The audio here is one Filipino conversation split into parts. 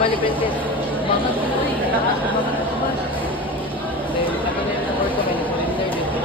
Bali Princess. Bangat mo ito eh. Lakas na bangat mo ba? Then, ako na yung support ko kayo. Surrender dito.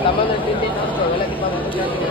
Tama na 28 hours ko. Wala di pa mga surrender.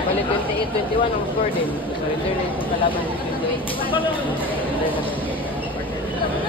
Bali 28-21 ang score din. Surrender na yung kalaban ng 28.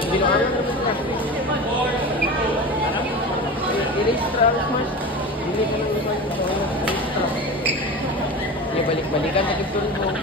Hindi na kami na. I-register ang smash. Hindi ka nang iba yung register. Balik-balikan sa kitulong mo. Diba?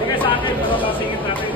Sige sa akin, masasingit natin.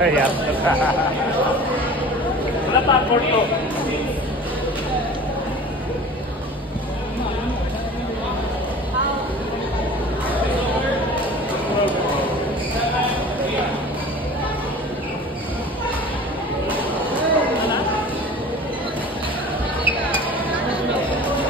Ayan. Wala pa, Porto.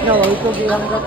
No, ito gihanggat.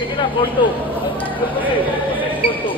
Sige na, Porto. Porto.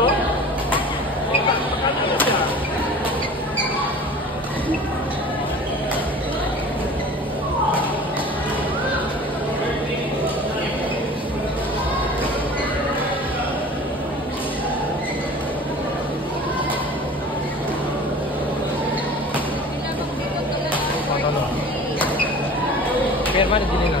Pirma na din na.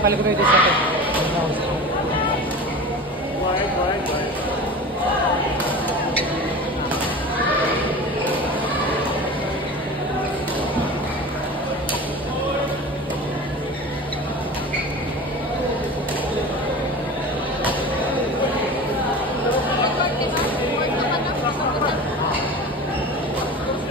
Balik ko dito sa akin.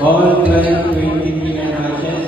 All 12 23 matches,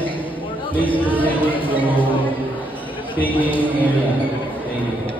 please proceed to staging area. Thank you.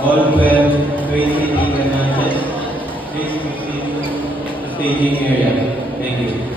All 12 23 matches, please proceed to staging area. Thank you.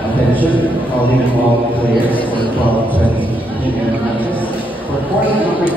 Attention, calling all players for 12-20 PM matches. For point number 8,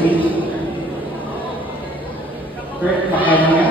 Kurt Macania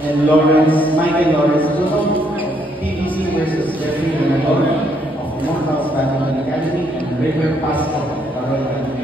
and Michael Lawrence Bruno, PBC versus Jeffrey Renador of Morehouse Badminton Academy and River Pasco, Carol Academy.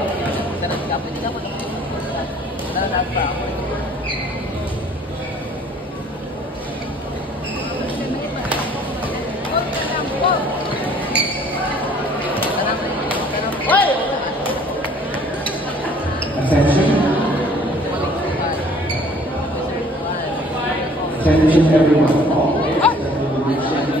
Attention everyone, all players that will be reaching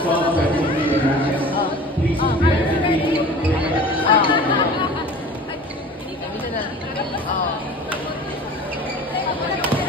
12-20 matches, please prepare to be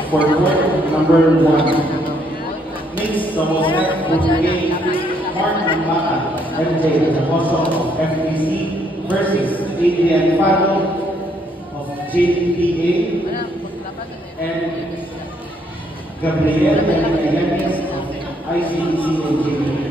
for word number 1. Mixed doubles F Group A, Mark Mata, MJ Apostle of FBC versus Adrian Fado of JPA and Gabriel Gabriel of ICC and JPA.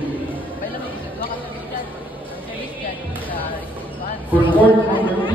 For court number 2,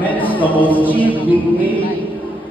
men's doubles G Group A,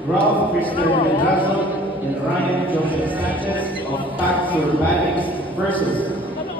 Ralph Christopher Medrazo and Ryan Joseph Sanchez of Pax Urbanics versus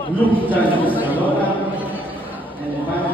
Luke John Escalona and Van.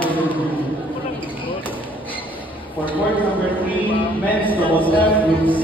For court number 3, men's doubles F Group C,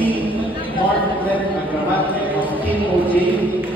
Mark Glenn Agravante of Team OJ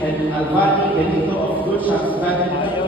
and Alvani Benito of Good Shots Badminton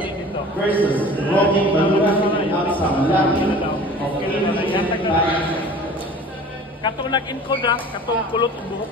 versus Robbie Balura and Absam Laki of Team Badminton. Katong nag-encode ha, katong kulot buhok.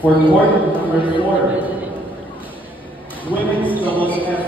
For court number 4, women's doubles F,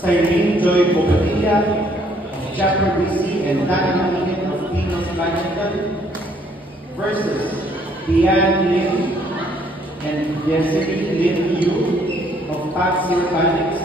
Cyrene Joy Bobadilla of Chapter BC and Dana Manigan of Pinos Badminton versus Diane Lin and Desiree Lin Yu of Pax Urbanics.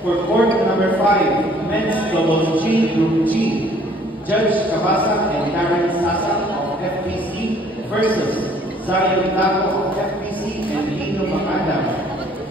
For court number 5, men's doubles G Group G, Judge Cabasa and Karen Sasa of FPC versus Zion Taco of FPC and Dino Macadam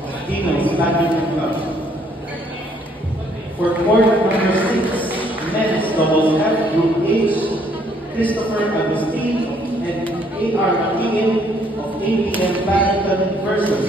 of Dino's Badminton Club. For court number 6, men's doubles F Group H, Christopher Agustin and A.R. McKean of ABM Badminton versus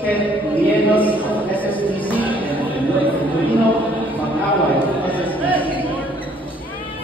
Ken Lienos of SSBC and Dolino Macaway of SSBC.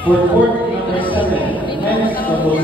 For court number 7, men's doubles